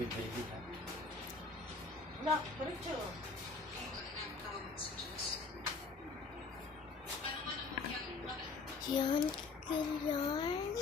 with baby ha. Na, diretso. Yan, ganyan.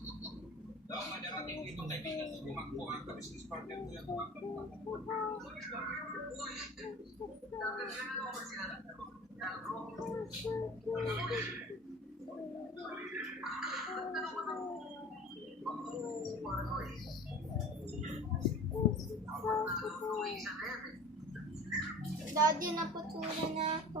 Daddy, naputulan na ako.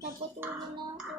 Naputulan na ako.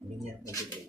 Ganyan, okay.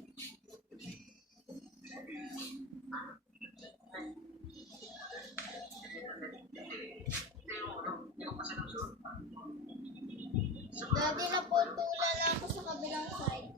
Daddy, naputulan na ako sa kabilang side.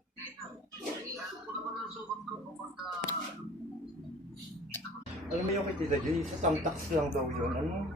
Alam mo yung kay Tita Joy, sa tamtax lang daw yun. Ano?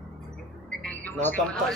Natamtax.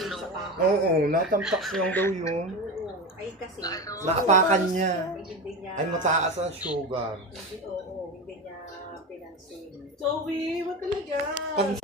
Oo, natamtax lang daw yun. Oo. Ay kasi. Nakapakan niya. Hindi niya. Ay mataas ang sugar. Hindi niya pinansin. Zoe, wag talaga.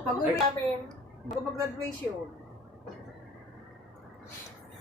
Pag-uwi Ay. namin, mag-graduation.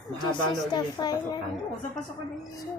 Mahaba na ulit sa pasukan. Oo, sa pasokan na yun.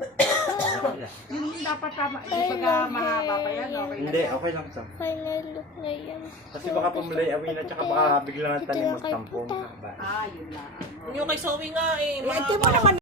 Yung dapat tama, pag mahaba pa yan, okay na. Hindi, okay lang ito. Final look na yan. Kasi baka pumulay awin at saka baka biglang tanim magtampong. Ah, yun lang. Yung kay Zoe nga eh. Eh, ante mo naman